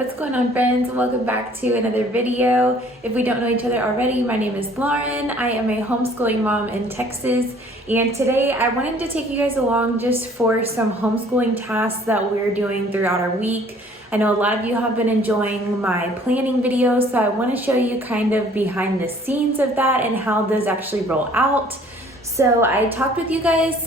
What's going on, friends? Welcome back to another video. If we don't know each other already, my name is Lauren. I am a homeschooling mom in Texas, and today I wanted to take you guys along just for some homeschooling tasks that we're doing throughout our week. I know a lot of you have been enjoying my planning videos, so I want to show you kind of behind the scenes of that and how those actually roll out. So I talked with you guys,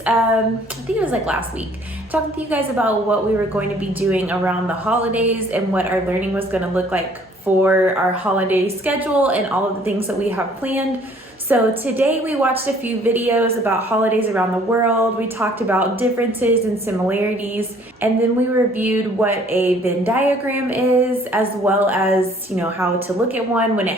I think it was like last week, talked with you guys about what we were going to be doing around the holidays and what our learning was going to look like for our holiday schedule and all of the things that we have planned. So today we watched a few videos about holidays around the world. We talked about differences and similarities, and then we reviewed what a Venn diagram is, as well as, how to look at one when it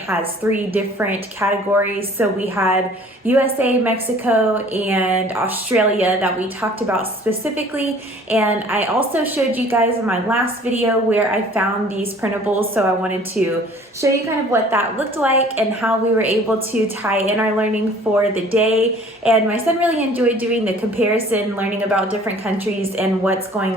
has three different categories. So we had USA, Mexico, and Australia that we talked about specifically. And I also showed you guys in my last video where I found these printables. So I wanted to show you kind of what that looked like and how we were able to tie in our learning for the day. And my son really enjoyed doing the comparison, learning about different countries and what's going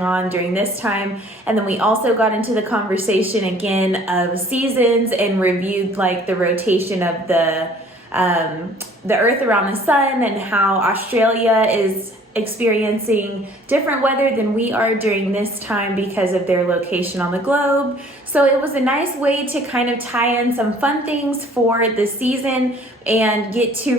on during this time. And then we also got into the conversation again of seasons and reviewed like the rotation of the earth around the sun and how Australia is experiencing different weather than we are during this time because of their location on the globe. So it was a nice way to kind of tie in some fun things for the season and get to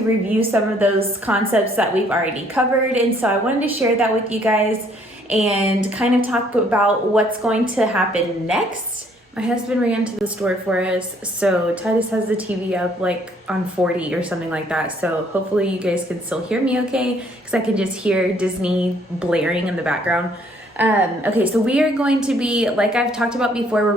review some of those concepts that we've already covered. And so I wanted to share that with you guys and kind of talk about what's going to happen next. My husband ran to the store for us, so Titus has the TV up like on 40 or something like that. So hopefully you guys can still hear me okay, because I can just hear Disney blaring in the background. Okay, so we are going to be, like I've talked about before, we're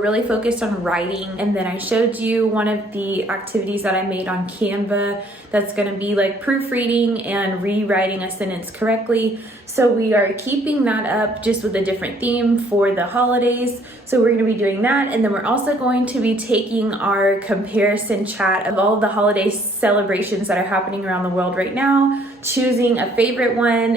really focused on writing. And then I showed you one of the activities that I made on Canva that's going to be like proofreading and rewriting a sentence correctly. So we are keeping that up just with a different theme for the holidays. So we're going to be doing that. And then we're also going to be taking our comparison chat of all of the holiday celebrations that are happening around the world right now, choosing a favorite one,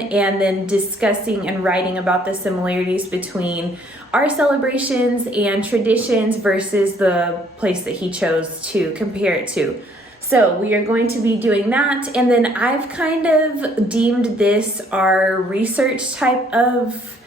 and then discussing and writing about the similarities between our celebrations and traditions versus the place that he chose to compare it to. So we are going to be doing that. And then I've kind of deemed this our research type of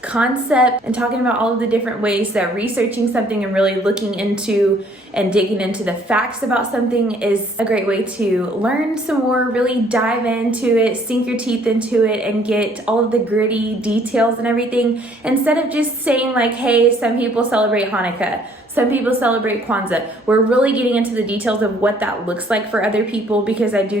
concept and talking about all of the different ways that researching something and really looking into and digging into the facts about something is a great way to learn some more, really dive into it, sink your teeth into it, and get all of the gritty details and everything, instead of just saying like, hey, some people celebrate Hanukkah, some people celebrate Kwanzaa. We're really getting into the details of what that looks like for other people, because I do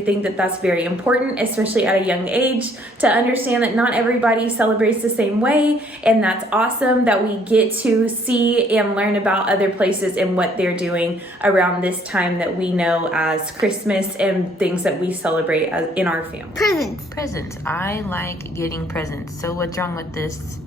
think that that's very important, especially at a young age, to understand that not everybody celebrates the same way. And that's awesome that we get to see and learn about other places and what they're doing around this time that we know as Christmas and things that we celebrate in our family. Presents. I like getting presents. So what's wrong with this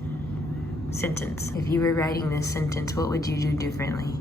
sentence? If you were writing this sentence, what would you do differently?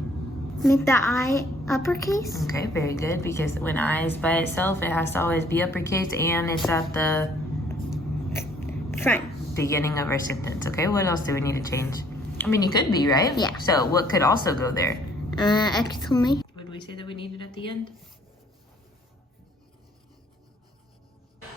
Make the I uppercase. Okay, very good, because when I is by itself, it has to always be uppercase and it's at the front. Beginning of our sentence. Okay, what else do we need to change? I mean, you could be, right? Yeah. So what could also go there? Exclamation. Would we say that we need it at the end?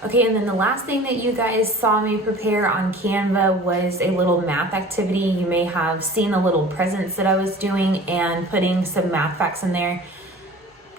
Okay, and then the last thing that you guys saw me prepare on Canva was a little math activity. You may have seen the little presents that I was doing and putting some math facts in there.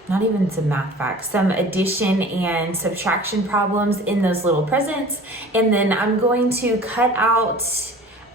Not even some math facts, some addition and subtraction problems in those little presents. And then I'm going to cut out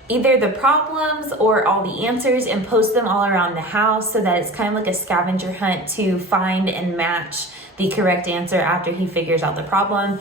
either the problems or all the answers and post them all around the house so that it's kind of like a scavenger hunt to find and match the correct answer after he figures out the problem.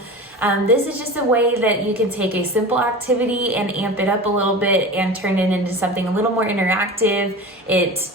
This is just a way that you can take a simple activity and amp it up a little bit and turn it into something a little more interactive. It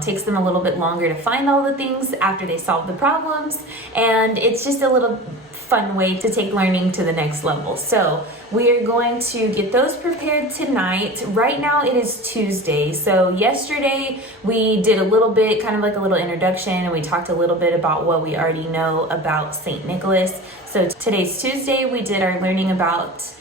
takes them a little bit longer to find all the things after they solve the problems. And it's just a little fun way to take learning to the next level. So we are going to get those prepared tonight. Right now it is Tuesday. So yesterday we did a little bit, kind of like a little introduction, and we talked a little bit about what we already know about St. Nicholas. So today's Tuesday. We did our learning about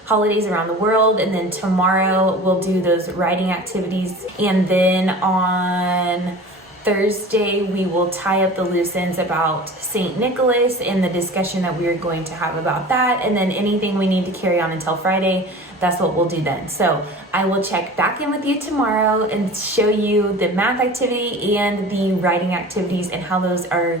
holidays around the world. And then tomorrow we'll do those writing activities. And then on Thursday, we will tie up the loose ends about St. Nicholas and the discussion that we are going to have about that. And then anything we need to carry on until Friday, that's what we'll do then. So I will check back in with you tomorrow and show you the math activity and the writing activities and how those are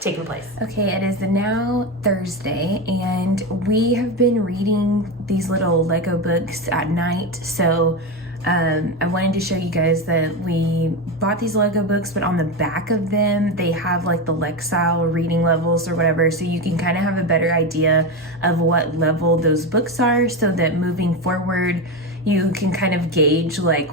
taking place. Okay, it is now Thursday and we have been reading these little Lego books at night. So I wanted to show you guys that we bought these Lego books, but on the back of them, they have like the Lexile reading levels or whatever. So you can kind of have a better idea of what level those books are so that moving forward, you can kind of gauge like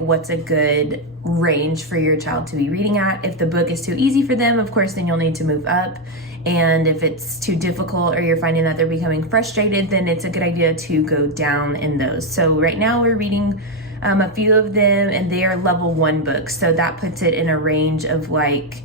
what's a good range for your child to be reading at. If the book is too easy for them, of course, then you'll need to move up. And if it's too difficult or you're finding that they're becoming frustrated, then it's a good idea to go down in those. So right now we're reading a few of them and they are level 1 books. So that puts it in a range of like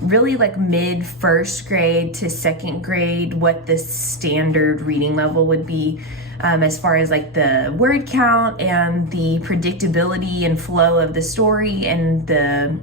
really like mid first grade to second grade, what the standard reading level would be as far as like the word count and the predictability and flow of the story and the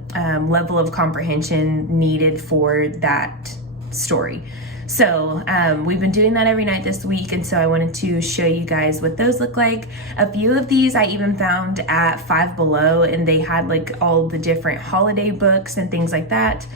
level of comprehension needed for that story. So we've been doing that every night this week, and so I wanted to show you guys what those look like. A few of these I even found at Five Below, and they had like all the different holiday books and things like that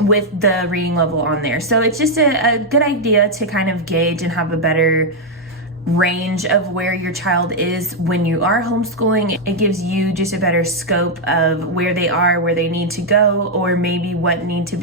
with the reading level on there. So it's just a good idea to kind of gauge and have a better range of where your child is when you are homeschooling. It gives you just a better scope of where they are, where they need to go, or maybe what needs to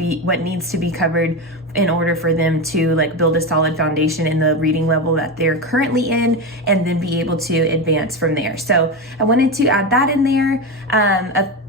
be covered in order for them to like build a solid foundation in the reading level that they're currently in and then be able to advance from there. So I wanted to add that in there.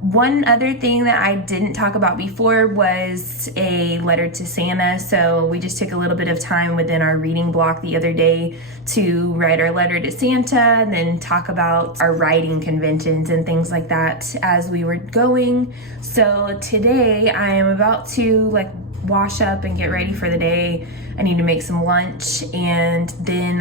One other thing that I didn't talk about before was a letter to Santa. So we just took a little bit of time within our reading block the other day to write our letter to Santa and then talk about our writing conventions and things like that as we were going. So today I am about to like wash up and get ready for the day. I need to make some lunch and then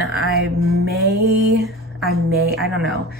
I don't know.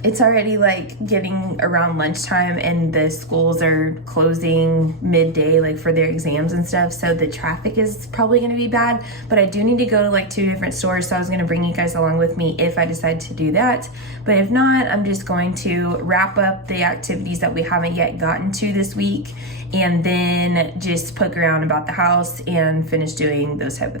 It's already like getting around lunchtime and the schools are closing midday like for their exams and stuff. So the traffic is probably going to be bad, but I do need to go to like 2 different stores. So I was going to bring you guys along with me if I decide to do that. But if not, I'm just going to wrap up the activities that we haven't yet gotten to this week and then just poke around about the house and finish doing those type of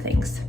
things.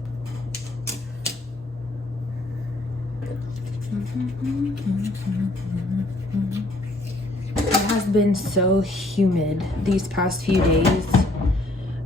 It has been so humid these past few days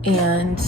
and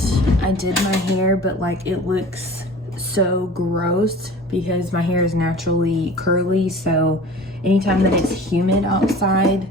I did my hair, but like it looks so gross because my hair is naturally curly, so anytime that it's humid outside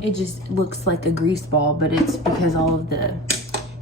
it just looks like a grease ball, but it's because all of the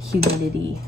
humidity.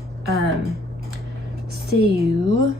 So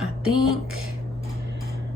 I think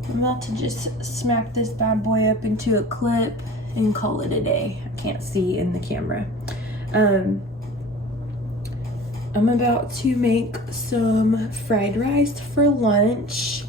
I'm about to just smack this bad boy up into a clip and call it a day. I can't see in the camera. I'm about to make some fried rice for lunch.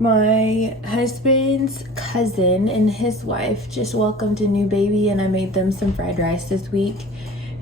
My husband's cousin and his wife just welcomed a new baby and I made them some fried rice this week.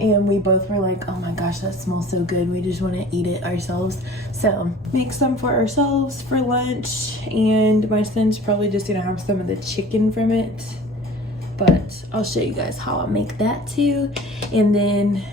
And we both were like, oh my gosh, that smells so good. We just want to eat it ourselves. So make some for ourselves for lunch. And my son's probably just going to have some of the chicken from it. But I'll show you guys how I make that too. And then,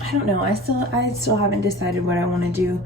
I don't know. I still haven't decided what I want to do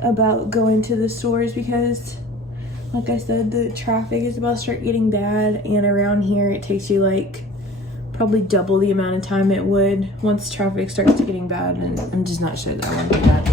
about going to the stores because, like I said, the traffic is about to start getting bad. And around here, it takes you like probably double the amount of time it would once traffic starts getting bad, and I'm just not sure that I want to do that.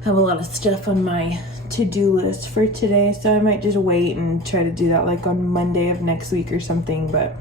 I have a lot of stuff on my to-do list for today, so I might just wait and try to do that like on Monday of next week or something, but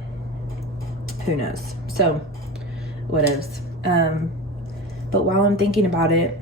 who knows. So whatevs. But while I'm thinking about it,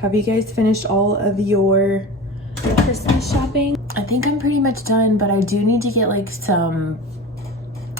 have you guys finished all of your Christmas shopping? I think I'm pretty much done, but I do need to get like some,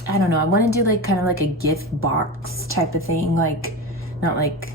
I don't know, I want to do like kind of like a gift box type of thing, like not like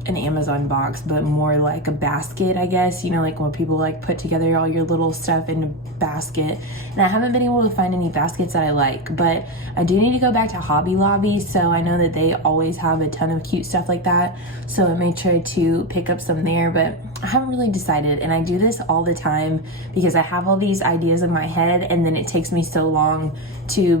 an Amazon box, but more like a basket, I guess, you know, like when people like put together all your little stuff in a basket. And I haven't been able to find any baskets that I like, but I do need to go back to Hobby Lobby, so I know that they always have a ton of cute stuff like that, so I may try to pick up some there, but I haven't really decided. And I do this all the time because I have all these ideas in my head, and then it takes me so long to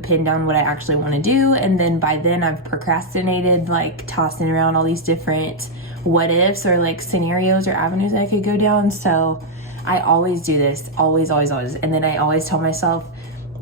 pin down what I actually want to do, and then by then I've procrastinated, like tossing around all these different what ifs or like scenarios or avenues that I could go down. So I always do this, always, and then I always tell myself,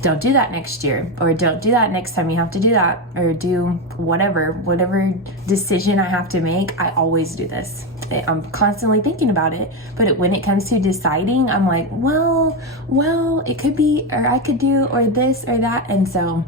don't do that next year, or don't do that next time you have to do that, or do whatever decision I have to make. I always do this. I'm constantly thinking about it, but when it comes to deciding, I'm like, well, it could be, or I could do, or this or that. And so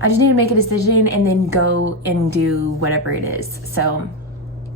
I just need to make a decision and then go and do whatever it is. So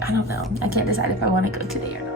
I don't know. I can't decide if I want to go today or not.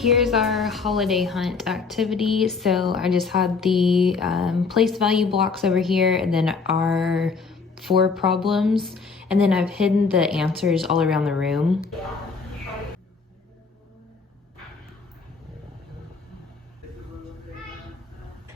Here's our holiday hunt activity. So I just had the place value blocks over here, and then our 4 problems, and then I've hidden the answers all around the room.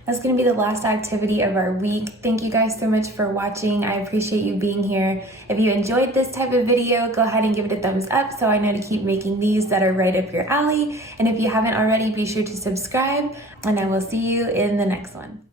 That's going to be the last activity of our week. Thank you guys so much for watching. I appreciate you being here. If you enjoyed this type of video, go ahead and give it a thumbs up so I know to keep making these that are right up your alley. And if you haven't already, be sure to subscribe, and I will see you in the next one.